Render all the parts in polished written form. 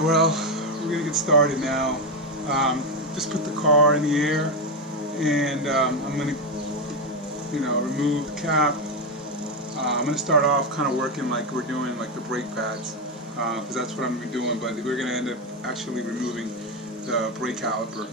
Alright, well, we're gonna get started now. Just put the car in the air, and I'm gonna, remove the cap. I'm gonna start off kind of working like we're doing like the brake pads, because that's what I'm gonna be doing. But we're gonna end up actually removing the brake caliper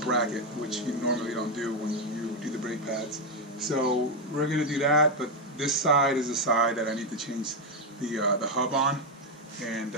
bracket, which you normally don't do when you do the brake pads. So we're gonna do that. But this side is the side that I need to change the hub on, and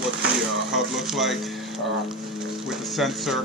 what the hub looks like with the sensor,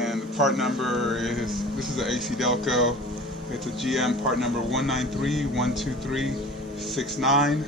and the part number is, this is an ACDelco. It's a GM part number 193-12369,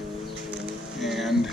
and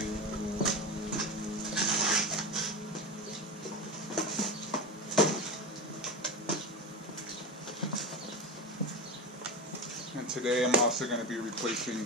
today I'm also going to be replacing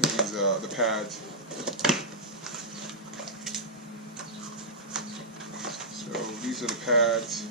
these the pads. These are the pads,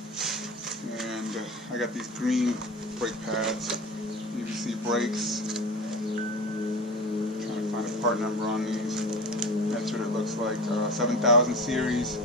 and I got these green brake pads, UVC brakes. I'm trying to find a part number on these. That's what it looks like. 7000 series,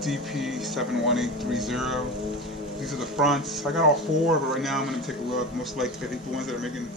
DP71830. These are the fronts. I got all four, but right now I'm going to take a look. Most likely, I think the ones that are making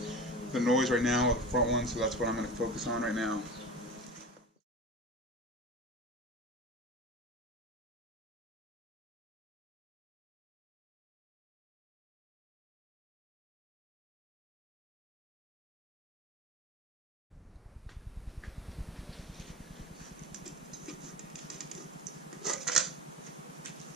the noise right now are the front ones, so that's what I'm going to focus on right now.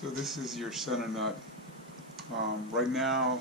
So this is your center nut. Right now,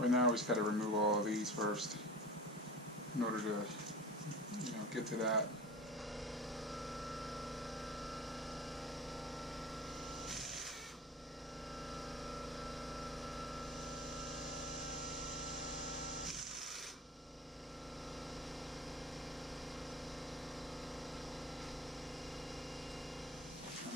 we just got to remove all of these first in order to, get to that.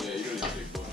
Yeah, you don't need to take one.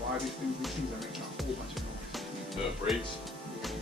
Why these things are making a whole bunch of noise. The brakes?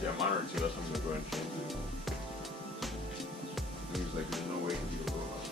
Yeah, mine are too. That's what I'm going to go ahead and change it. It was like there's no way to be a robot.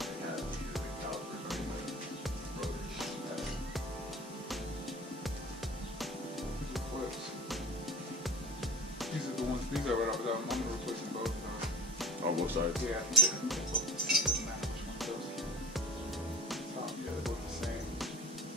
They had either the calipers or like rotors. These are the ones. These are what I'm going to replace them both. On both sides? Yeah, I think that's both. It doesn't matter which one goes. Yeah, they're both the same.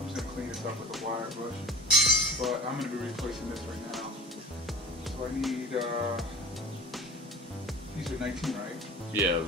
I'm just going to clean this up with a wire brush. But I'm going to be replacing this right now. So I need, these are 19, right? Yeah,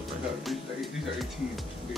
these are 18, the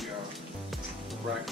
bracket.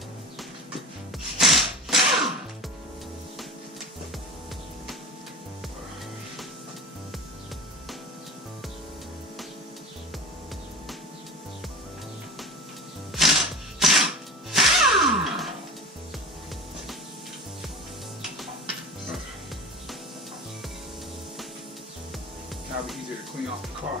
Now it'll be easier to clean off the car.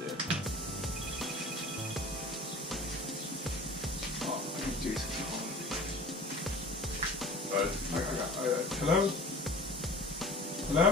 Yeah. Oh, I think Jason's calling. Hello? Hello?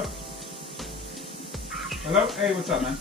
Hello? Hey, what's up, man?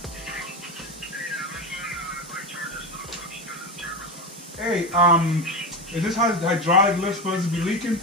Hey, Is this how the hydraulic lift's supposed to be leaking?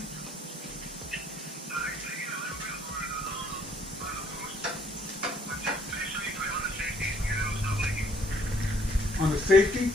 On the safety?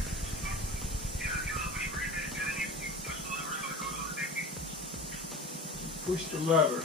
Push the lever.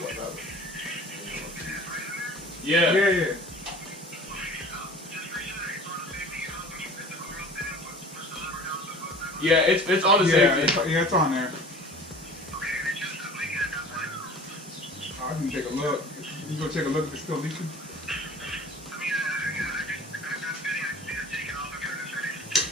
What lever? Yeah. Yeah. Yeah, it's on the safety. It's on there. I can take a look. You go take a look if it's still leaking?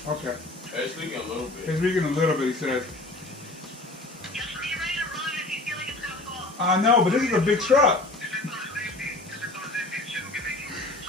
Okay. It's leaking a little bit. It's leaking a little bit, he said. No, but this is a big truck.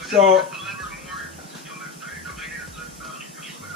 So,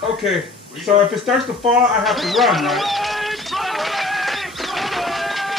okay. So if it starts to fall, I have to run, right?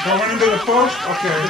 Don't run into the post? Okay.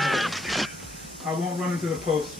I won't run into the post.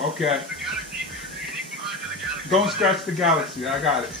Okay. Don't scratch the Galaxy. I got it.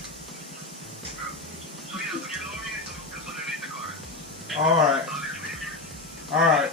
All right. All right.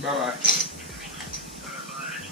Bye-bye.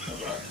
Bye-bye.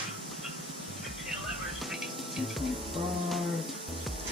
T25.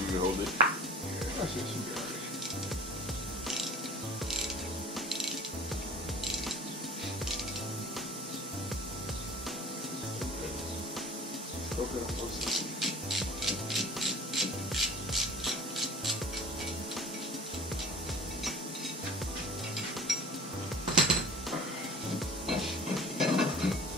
You can hold it. Yeah, that's just you got it.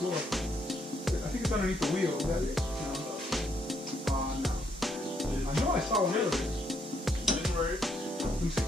floor. I think it's underneath the wheel. Is that it? No. No. I know I saw it earlier.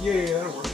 Yeah, that'll work.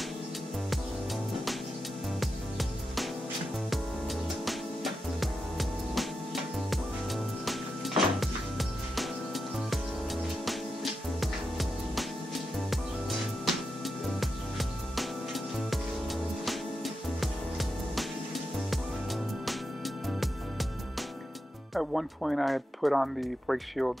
one point I had put on the brake shield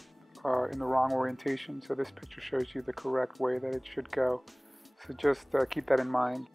in the wrong orientation, so this picture shows you the correct way that it should go. So just keep that in mind.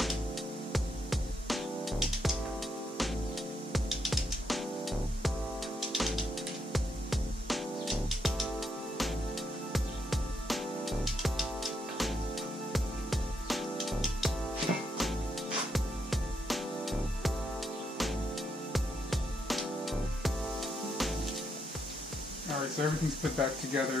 Alright, so everything's put back together.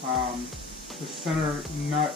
The center nut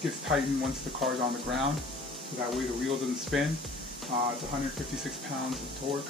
gets tightened once the car is on the ground, so that way the wheel doesn't spin. It's 156 pounds of torque,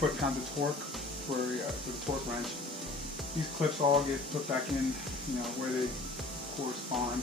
foot-pounds of torque for the torque wrench. These clips all get put back in, where they correspond.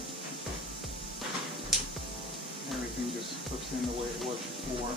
Everything just flips in the way it was before.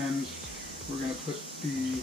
And we're going to put the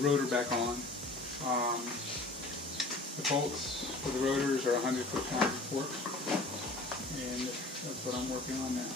rotor back on. The bolts for the rotors are 100 foot-pounds of torque, and that's what I'm working on now.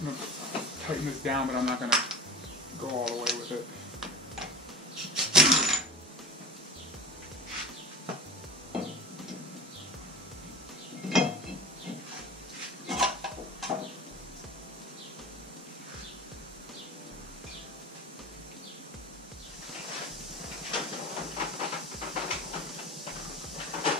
I'm going to tighten this down, but I'm not going to go all the way with it.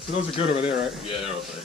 So those are good over there, right? Yeah, they're okay.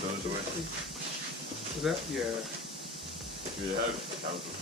Those away. Is that? Yeah. You have Caliper.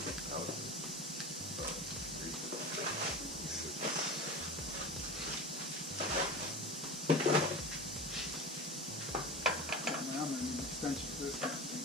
I'm going to need an extension for this kind of thing.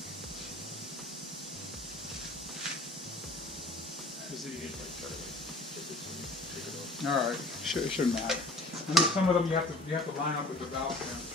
Alright, it shouldn't matter. I know some of them you have to line up with the valve stems.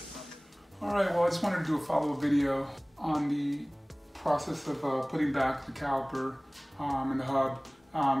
Alright, well I just wanted to do a follow-up video on the process of putting back the caliper and the hub.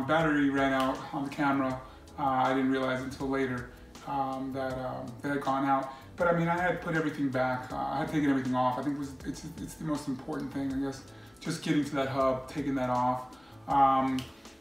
Battery ran out on the camera. I didn't realize until later that it had gone out. But I mean, I had put everything back. I had taken everything off. I think it's the most important thing, I guess. Just getting to that hub, taking that off. I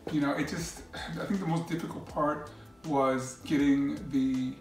think the most difficult part was getting the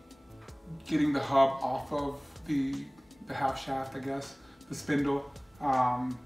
hub off of the half shaft, I guess, the spindle on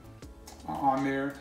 there.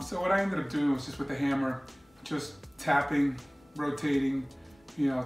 So what I ended up doing was just with the hammer, just tapping, rotating,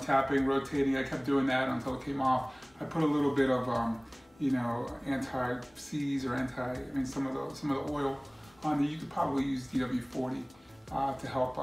tapping, rotating. I kept doing that until it came off. I put a little bit of you know, anti-seize or I mean, some of the oil on there. You could probably use DW40 to help,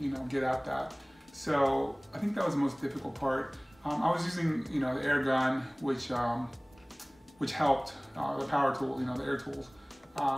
you know, get at that. So I think that was the most difficult part. I was using, you know, the air gun, which helped, the power tool, you know, the air tools,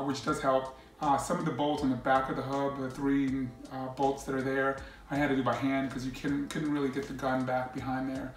which does help. Some of the bolts on the back of the hub, the 3 bolts that are there, I had to do by hand because you couldn't really get the gun back behind there.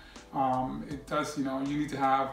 It does, you know, you need to have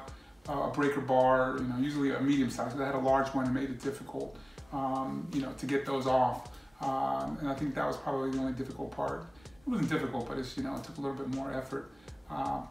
a breaker bar, you know, usually a medium size. But I had a large one and made it difficult, you know, to get those off. And I think that was probably the only difficult part. It wasn't difficult, but it's, you know, it took a little bit more effort.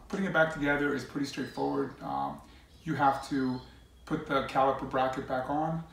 Putting it back together is pretty straightforward. You have to put the caliper bracket back on.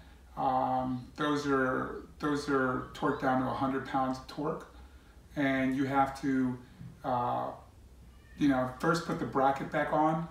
Those are torqued down to 100 pounds of torque, and you have to, you know, first put the bracket back on,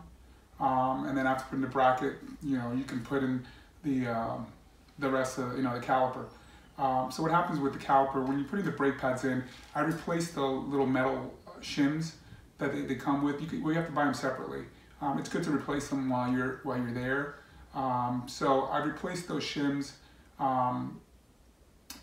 and then after putting the bracket, you know, you can put in the rest of, you know, the caliper. So what happens with the caliper, when you're putting the brake pads in, I replaced the little metal shims that they come with. You have to buy them separately. It's good to replace them while you're there. So I replaced those shims,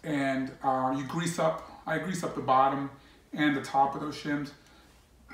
and I grease up the bottom and the top of those shims,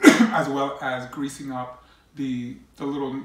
as well as greasing up the little,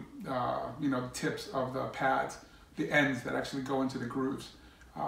you know, tips of the pads, the ends that actually go into the grooves.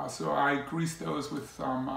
So I greased those with some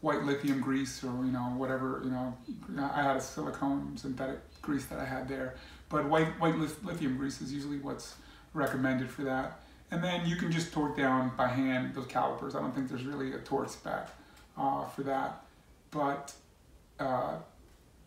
white lithium grease, or, you know, whatever, you know, I had a silicone synthetic grease that I had there, but white lithium grease is usually what's recommended for that. And then you can just torque down by hand those calipers. I don't think there's really a torque spec for that, but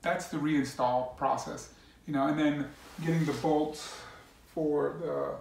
that's the reinstall process, you know. And then getting the bolts for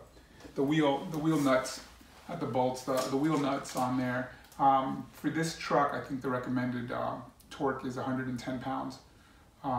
the wheel nuts, the bolts, the wheel nuts on there. For this truck, I think the recommended torque is 110 pounds, you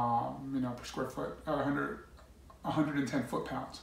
know, per square foot, 110 foot-pounds.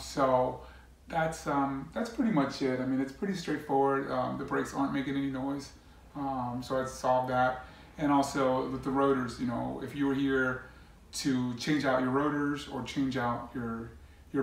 So that's pretty much it. I mean, it's pretty straightforward. The brakes aren't making any noise, so I solved that. And also with the rotors, you know, if you were here to change out your rotors or change out your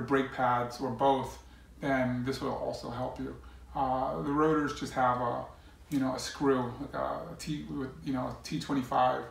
brake pads or both, then this will also help you. The rotors just have a, you know, a screw, like a T25,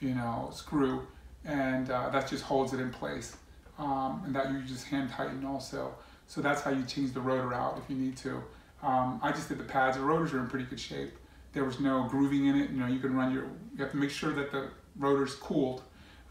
you know, screw, and that just holds it in place. And that you just hand tighten also. So that's how you change the rotor out if you need to. I just did the pads. The rotors are in pretty good shape. There was no grooving in it. You know, you can run you have to make sure that the rotor's cooled.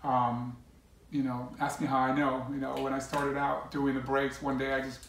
You know, ask me how I know. You know, when I started out doing the brakes, one day I just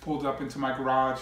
pulled up into my garage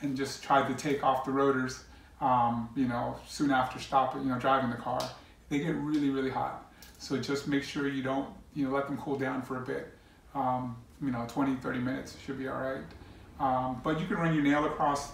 and just tried to take off the rotors, you know, soon after stopping, you know, driving the car. They get really, really hot. So just make sure you don't, you know, let them cool down for a bit. You know, 20, 30 minutes should be all right. But you can run your nail across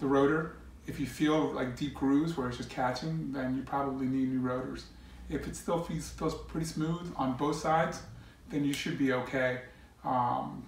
the rotor. If you feel like deep grooves where it's just catching, then you probably need new rotors. If it still feels pretty smooth on both sides, then you should be okay.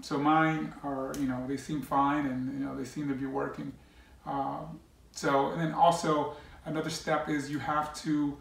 So mine are, you know, they seem fine, and, you know, they seem to be working. So, and then also another step is you have to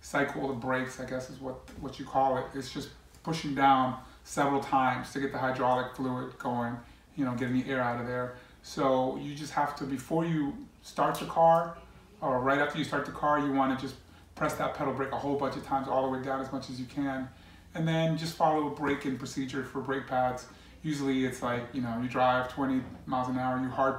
cycle the brakes, I guess is what you call it. It's just pushing down several times to get the hydraulic fluid going, you know, getting the air out of there. So you just have to, before you start the car, or right after you start the car, you want to just press that pedal brake a whole bunch of times, all the way down as much as you can. And then just follow a braking procedure for brake pads. Usually it's like, you know, you drive 20 miles an hour, you hard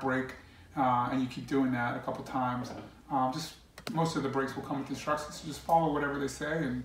brake, and you keep doing that a couple times. Just most of the brakes will come with instructions, so just follow whatever they say and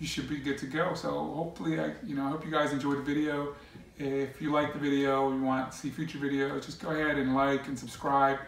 you should be good to go. So hopefully, I hope you guys enjoyed the video. If you like the video, you want to see future videos, just go ahead and like and subscribe.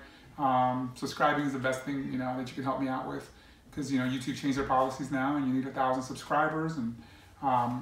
Subscribing is the best thing, you know, that you can help me out with, because, you know, YouTube changed their policies now and you need 1,000 subscribers and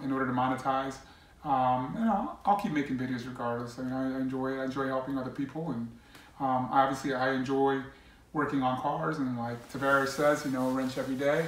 in order to monetize. And I'll keep making videos regardless. I mean, I enjoy helping other people, and obviously I enjoy working on cars, and like Tavares says, you know, wrench every day.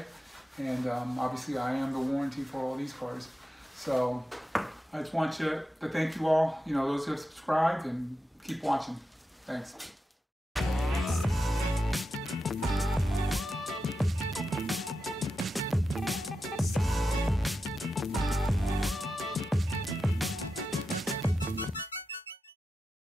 And obviously I am the warranty for all these cars. So I just want to thank you all, you know, those who have subscribed, and keep watching. Thanks.